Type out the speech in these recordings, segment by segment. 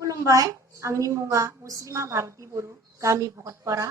खुलुमबाय आंनि मुङा मुस्रिमा भारती बरो गामि भगतपारा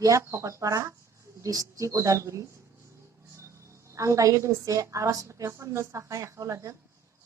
बिया भगतपारा डिस्ट्रिक्ट उदालगुरि आं दायो दोंसे आरज मेथाइ खननो थाखाय आखायाव लादों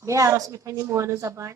बे आरज मेथाइनि मुङानो जाबाय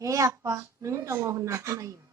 हे आफा नों दङ होनना खोनायो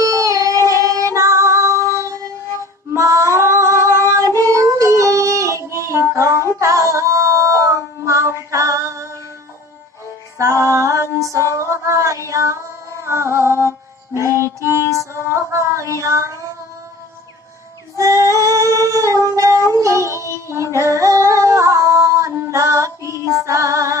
Sa